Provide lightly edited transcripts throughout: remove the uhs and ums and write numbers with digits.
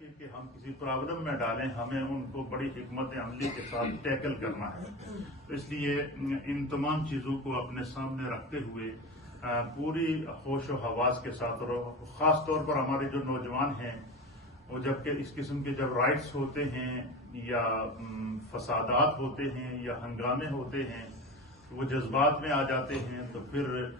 کہ ہم کسی پرابلم میں ڈالیں، ہمیں ان کو بڑی حکمت عملی کے ساتھ ٹیکل کرنا ہے. تو اس لیے ان تمام چیزوں کو اپنے سامنے رکھتے ہوئے پوری ہوش و حواس کے ساتھ، اور خاص طور پر ہمارے جو نوجوان ہیں وہ جبکہ اس قسم کے جب رائٹس ہوتے ہیں یا فسادات ہوتے ہیں یا ہنگامے ہوتے ہیں وہ جذبات میں آ جاتے ہیں، تو پھر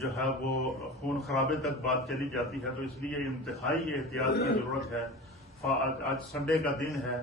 جو ہے وہ خون خرابے تک بات چلی جاتی ہے. تو اس لیے انتہائی احتیاط کی ضرورت ہے. آج سنڈے کا دن ہے،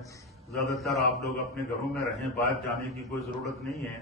زیادہ تر آپ لوگ اپنے گھروں میں رہیں، باہر جانے کی کوئی ضرورت نہیں ہے.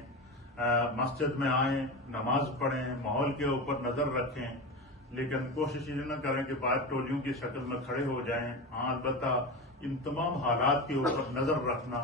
مسجد میں آئیں، نماز پڑھیں، ماحول کے اوپر نظر رکھیں، لیکن کوشش یہ نہ کریں کہ باہر ٹولیوں کی شکل میں کھڑے ہو جائیں. ہاں، البتہ ان تمام حالات کے اوپر نظر رکھنا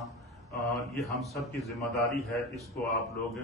یہ ہم سب کی ذمہ داری ہے. اس کو آپ لوگ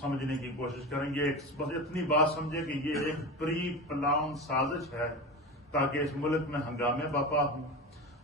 سمجھنے کی کوشش کریں گے. بس اتنی بات سمجھیں کہ یہ ایک پری پلان سازش ہے تاکہ اس ملک میں ہنگامے برپا ہوں.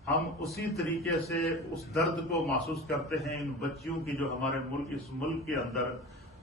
ہم اسی طریقے سے اس درد کو محسوس کرتے ہیں ان بچیوں کی جو ہمارے ملک، اس ملک کے اندر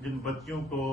جن بچیوں کو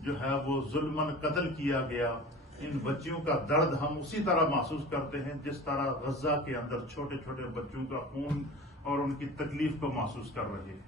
جو ہے وہ ظلماً قتل کیا گیا، ان بچیوں کا درد ہم اسی طرح محسوس کرتے ہیں جس طرح غزہ کے اندر چھوٹے چھوٹے بچوں کا خون اور ان کی تکلیف کو محسوس کر رہے ہیں.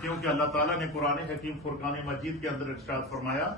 کیونکہ اللہ تعالیٰ نے قرآن حکیم فرقان مجید کے اندر ارشاد فرمایا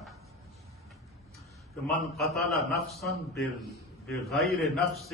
کہ من قتل نفسا بغیر نفس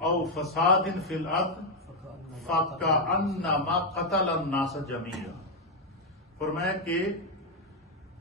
او فساد فی الارض فکأنما قتل الناس جميعا. فرمایا کہ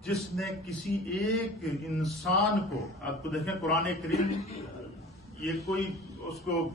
جس نے کسی ایک انسان کو، آپ کو دیکھیں قرآن کریم یہ کوئی اس کو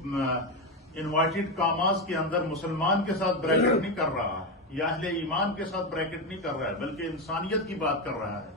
انوائٹڈ کاماز کے اندر مسلمان کے ساتھ بریکٹ نہیں کر رہا ہے یا اہل ایمان کے ساتھ بریکٹ نہیں کر رہا ہے، بلکہ انسانیت کی بات کر رہا ہے.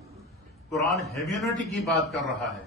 قرآن ہیومینٹی کی بات کر رہا ہے.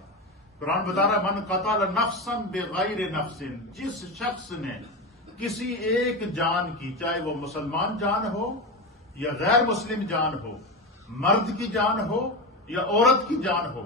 قرآن بتا رہا ہے من قتل نفسا بغیر نفس، جس شخص نے کسی ایک جان کی، چاہے وہ مسلمان جان ہو یا غیر مسلم جان ہو، مرد کی جان ہو یا عورت کی جان ہو،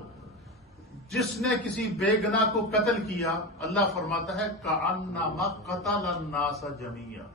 جس نے کسی بے گناہ کو قتل کیا، اللہ فرماتا ہے کأنما قتل الناس جميعا.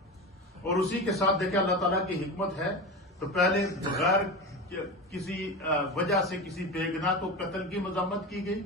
اور اسی کے ساتھ دیکھیں اللہ تعالیٰ کی حکمت ہے، تو پہلے بغیر کسی وجہ سے کسی بے گناہ کو قتل کی مذمت کی گئی.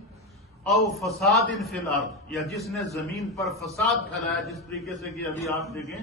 او فساد فی الارض، یا جس نے زمین پر فساد پھیلایا، جس طریقے سے کہ ابھی آپ دیکھیں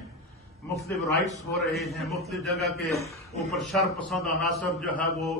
مختلف رائٹس ہو رہے ہیں، مختلف جگہ کے اوپر شر پسند عناصر جو ہے وہ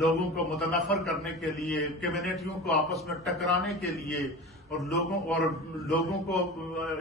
لوگوں کو متنفر کرنے کے لیے، کمیونٹیوں کو آپس میں ٹکرانے کے لیے اور لوگوں کو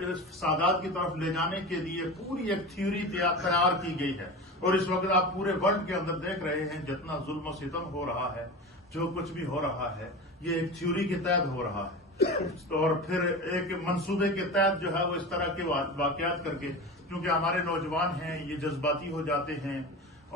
اس فسادات کی طرف لے جانے کے لیے پوری ایک تھیوری تیار کی گئی ہے. اور اس وقت آپ پورے ورلڈ کے اندر دیکھ رہے ہیں جتنا ظلم و ستم ہو رہا ہے، جو کچھ بھی ہو رہا ہے، یہ ایک تھیوری کے تحت ہو رہا ہے اور پھر ایک منصوبے کے تحت جو ہے وہ اس طرح کے واقعات کر کے، کیونکہ ہمارے نوجوان ہیں یہ جذباتی ہو جاتے ہیں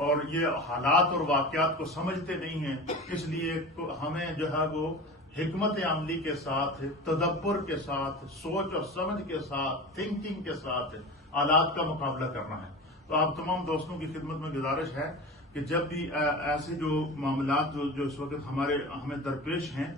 اور یہ حالات اور واقعات کو سمجھتے نہیں ہیں. اس لیے ہمیں جو ہے وہ حکمت عملی کے ساتھ، تدبر کے ساتھ، سوچ اور سمجھ کے ساتھ، تھنکنگ کے ساتھ حالات کا مقابلہ کرنا ہے. تو آپ تمام دوستوں کی خدمت میں گزارش ہے کہ جب بھی ایسے جو معاملات جو اس وقت ہمیں درپیش ہیں،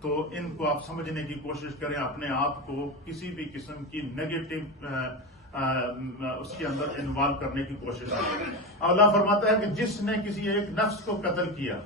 تو ان کو آپ سمجھنے کی کوشش کریں، اپنے آپ کو کسی بھی قسم کی نیگیٹو اس کے اندر انوالو کرنے کی کوشش کریں. اللہ فرماتا ہے کہ جس نے کسی ایک نفس کو قتل کیا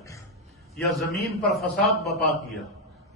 یا زمین پر فساد برپا کیا،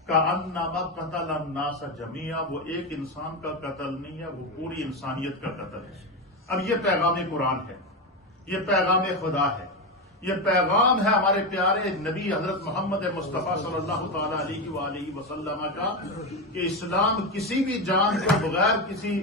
کأنما قتل الناس جميعا، وہ ایک انسان کا قتل نہیں ہے، وہ پوری انسانیت کا قتل ہے. اب یہ پیغام قرآن ہے، یہ پیغام خدا ہے، یہ پیغام ہے ہمارے پیارے نبی حضرت محمد مصطفیٰ صلی اللہ تعالی علیہ وآلہ وسلم کا، کہ اسلام کسی بھی جان کو بغیر کسی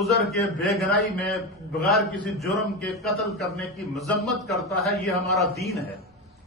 عذر کے، بے گناہی میں، بغیر کسی جرم کے قتل کرنے کی مذمت کرتا ہے. یہ ہمارا دین ہے.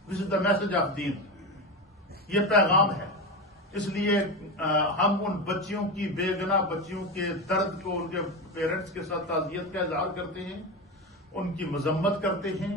دس از دا میسج آف دین. یہ پیغام ہے. اس لیے ہم ان بچیوں کی، بے گناہ بچیوں کے درد کو ان کے پیرنٹس کے ساتھ تعزیت کا اظہار کرتے ہیں، ان کی مذمت کرتے ہیں،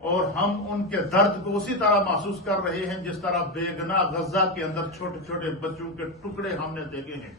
اور ہم ان کے درد کو اسی طرح محسوس کر رہے ہیں جس طرح بے گناہ غزہ کے اندر چھوٹے چھوٹے بچوں کے ٹکڑے ہم نے دیکھے ہیں.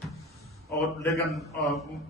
اور لیکن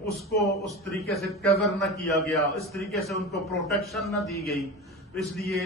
اس کو اس طریقے سے کور نہ کیا گیا، اس طریقے سے ان کو پروٹیکشن نہ دی گئی. اس لیے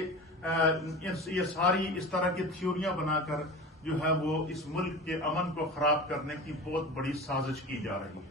یہ ساری اس طرح کی تھیوریاں بنا کر جو ہے وہ اس ملک کے امن کو خراب کرنے کی بہت بڑی سازش کی جا رہی ہے.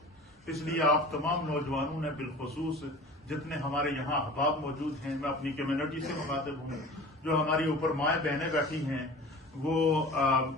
اس لیے آپ تمام نوجوانوں نے، بالخصوص جتنے ہمارے یہاں احباب موجود ہیں، میں اپنی کمیونٹی سے مخاطب ہوں، جو ہماری اوپر مائیں بہنیں بیٹھی ہیں، وہ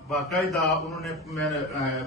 باقاعدہ انہوں نے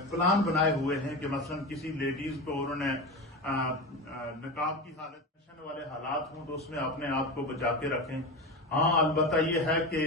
پلان بنائے ہوئے ہیں کہ مثلا کسی لیڈیز کو انہوں نے نقاب کی حالت والے حالات ہوں تو اس میں اپنے آپ کو بچا کے رکھیں. ہاں البتہ یہ ہے کہ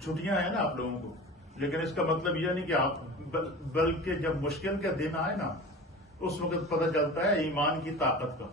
چھٹیاں ہیں نا آپ لوگوں کو، لیکن اس کا مطلب یہ نہیں کہ آپ بلکہ جب مشکل کے دن آئے نا اس وقت پتہ چلتا ہے ایمان کی طاقت کا.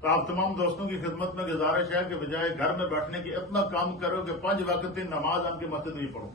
تو آپ تمام دوستوں کی خدمت میں گزارش ہے کہ بجائے گھر میں بیٹھنے کی اتنا کام کرو کہ 5 وقت کی نماز آپ کی مسجد میں پڑھو.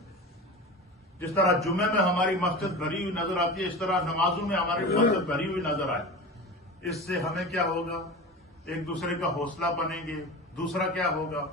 جس طرح جمعے میں ہماری مسجد بھری ہوئی نظر آتی ہے اس طرح نمازوں میں ہماری مسجد بھری ہوئی نظر آئے. اس سے ہمیں کیا ہوگا؟ ایک دوسرے کا حوصلہ بنیں گے. دوسرا کیا ہوگا؟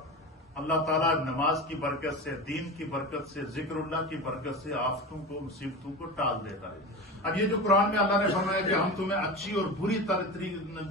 اللہ تعالیٰ نماز کی برکت سے، دین کی برکت سے، ذکر اللہ کی برکت سے آفتوں کو، مصیبتوں کو ٹال دیتا ہے. اب یہ جو قرآن میں اللہ نے فرمایا کہ ہم تمہیں اچھی اور بری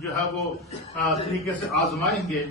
جو ہے وہ طریقے سے آزمائیں گے،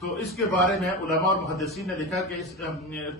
تو اس کے بارے میں علماء اور محدثین نے لکھا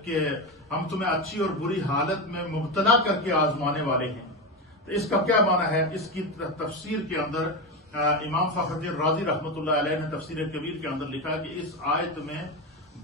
کہ ہم تمہیں اچھی اور بری حالت میں مبتلا کر کے آزمانے والے ہیں. تو اس کا کیا معنی ہے؟ اس کی تفسیر کے اندر امام فخر الدین رازی رحمۃ اللہ علیہ نے تفسیر کبیر کے اندر لکھا کہ اس آیت میں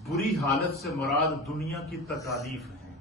بری حالت سے مراد دنیا کی تکالیف ہیں.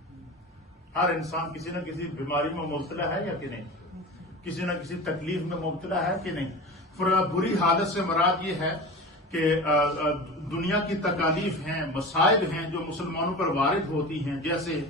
ہر انسان کسی نہ کسی بیماری میں مبتلا ہے یا کہ نہیں، کسی نہ کسی تکلیف میں مبتلا ہے کہ نہیں. بری حالت سے مراد یہ ہے کہ دنیا کی تکالیف ہیں، مصائب ہیں جو مسلمانوں پر وارد ہوتی ہیں، جیسے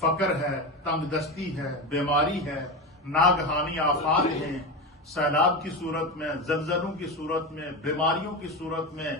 فقر ہے، تنگ دستی ہے، بیماری ہے، ناگہانی آفات ہیں، سیلاب کی صورت میں، زلزلوں کی صورت میں، بیماریوں کی صورت میں،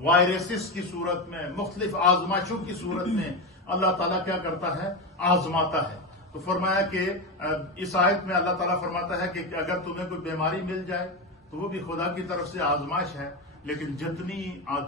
وائرسز کی صورت میں، مختلف آزمائشوں کی صورت میں اللہ تعالیٰ کیا کرتا ہے؟ آزماتا ہے. تو فرمایا کہ اس آیت میں اللہ تعالیٰ فرماتا ہے کہ اگر تمہیں کوئی بیماری مل جائے تو وہ بھی خدا کی طرف سے آزمائش ہے، لیکن جتنی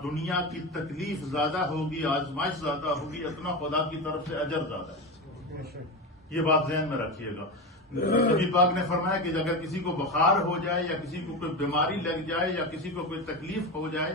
دنیا کی تکلیف زیادہ ہوگی، آزمائش زیادہ ہوگی، اتنا خدا کی طرف سے اجر زیادہ ہے. یہ بات ذہن میں رکھیے گا. نبی پاک نے فرمایا کہ اگر کسی کو بخار ہو جائے یا کسی کو کوئی بیماری لگ جائے یا کسی کو کوئی تکلیف ہو جائے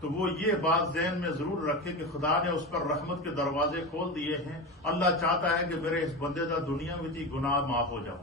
تو وہ یہ بات ذہن میں ضرور رکھے کہ خدا نے اس پر رحمت کے دروازے کھول دیے ہیں. اللہ چاہتا ہے کہ میرے اس بندے کا دنیا میں ہی گناہ معاف ہو جائے.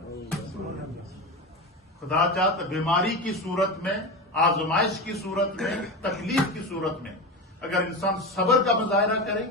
خدا چاہتا بیماری کی صورت میں، آزمائش کی صورت میں، تکلیف کی صورت میں اگر انسان صبر کا مظاہرہ کرے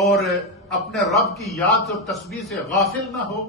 اور اپنے رب کی یاد اور تسبیح سے غافل نہ ہو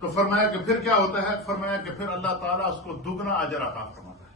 تو فرمایا کہ پھر کیا ہوتا ہے؟ فرمایا کہ پھر اللہ تعالیٰ اس کو دگنا اجر عطا فرماتا ہے.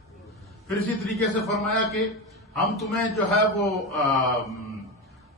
پھر اسی طریقے سے فرمایا کہ ہم تمہیں جو ہے وہ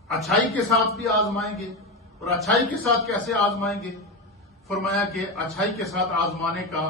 اچھائی کے ساتھ بھی آزمائیں گے. اور اچھائی کے ساتھ کیسے آزمائیں گے؟ فرمایا کہ اچھائی کے ساتھ آزمانے کا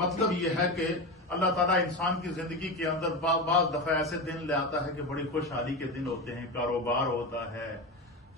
مطلب یہ ہے کہ اللہ تعالیٰ انسان کی زندگی کے اندر بعض دفعہ ایسے دن لے آتا ہے کہ بڑی خوشحالی کے دن ہوتے ہیں، کاروبار ہوتا ہے،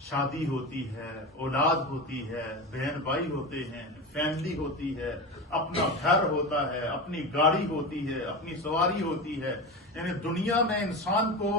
شادی ہوتی ہے، اولاد ہوتی ہے، بہن بھائی ہوتے ہیں، فیملی ہوتی ہے، اپنا گھر ہوتا ہے، اپنی گاڑی ہوتی ہے، اپنی سواری ہوتی ہے. یعنی دنیا میں انسان کو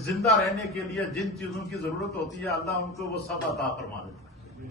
زندہ رہنے کے لیے جن چیزوں کی ضرورت ہوتی ہے اللہ ان کو وہ سب عطا فرما دیتا ہے.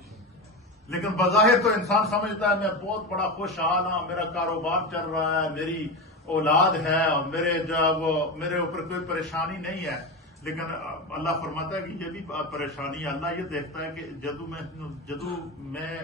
لیکن بظاہر تو انسان سمجھتا ہے میں بہت بڑا خوشحال ہوں، میرا کاروبار چل رہا ہے، میری اولاد ہے اور میرے اوپر کوئی پریشانی نہیں ہے. لیکن اللہ فرماتا ہے کہ یہ بھی پریشانی ہے. اللہ یہ دیکھتا ہے کہ جدو میں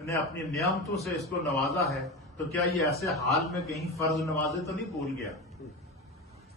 نے اپنی نعمتوں سے اس کو نوازا ہے تو کیا یہ ایسے حال میں کہیں فرض نوازے تو نہیں بھول گیا؟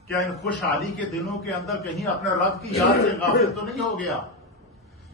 کیا ان خوشحالی کے دنوں کے اندر کہیں اپنے رب کی یاد سے غافل تو نہیں ہو گیا؟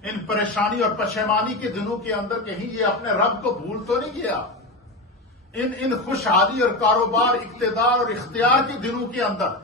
ان پریشانی اور پشیمانی کے دنوں کے اندر کہیں یہ اپنے رب کو بھول تو نہیں گیا؟ ان خوشحالی اور کاروبار، اقتدار اور اختیار کے دنوں کے اندر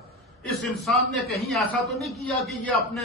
اس انسان نے کہیں ایسا تو نہیں کیا کہ یہ اپنے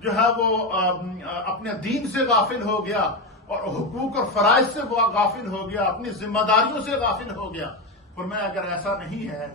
جو ہے وہ اپنے دین سے غافل ہو گیا اور حقوق اور فرائض سے غافل ہو گیا، اپنی ذمہ داریوں سے غافل ہو گیا؟ فرمایا اگر ایسا نہیں ہے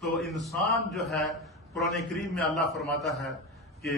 تو انسان جو ہے قرآن کریم میں اللہ فرماتا ہے کہ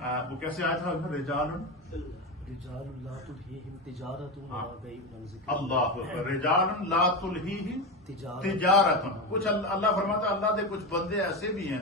وہ کیسے آیا تھا؟ رجال لا تلہیہم تجارت ولا بیع عن ذکر اللہ، رجال لا تلہیہم تجارت. کچھ اللہ فرماتا ہے اللہ دے کچھ بندے ایسے بھی ہیں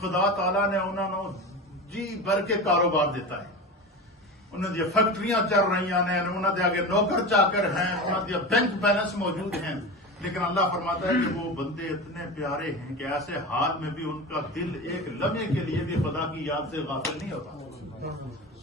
خدا تعالیٰ نے انہوں نے جی بھر کے کاروبار دیتا ہے. انہوں نے فیکٹریاں چل رہی ہیں، انہوں نے آگے نوکر چاکر ہیں، انہوں نے بینک بیلنس موجود ہیں، لیکن اللہ فرماتا ہے کہ وہ بندے اتنے پیارے ہیں کہ ایسے حال میں بھی ان کا دل ایک لمحے کے لیے بھی خدا کی یاد سے غافل نہیں ہوتا.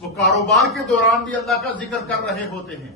وہ کاروبار کے دوران بھی اللہ کا ذکر کر رہے ہوتے ہیں،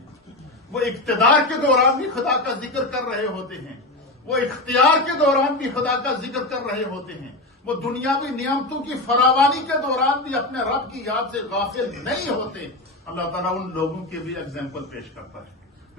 وہ اقتدار کے دوران بھی خدا کا ذکر کر رہے ہوتے ہیں، وہ اختیار کے دوران بھی خدا کا ذکر کر رہے ہوتے ہیں، وہ دنیاوی نعمتوں کی فراوانی کے دوران بھی اپنے رب کی یاد سے غافل نہیں ہوتے. اللہ تعالیٰ ان لوگوں کے بھی ایگزامپل پیش کرتا ہے.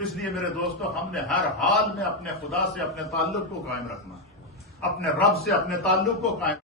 اس لیے میرے دوستو ہم نے ہر حال میں اپنے خدا سے اپنے تعلق کو قائم رکھنا ہے. اپنے رب سے اپنے تعلق کو قائم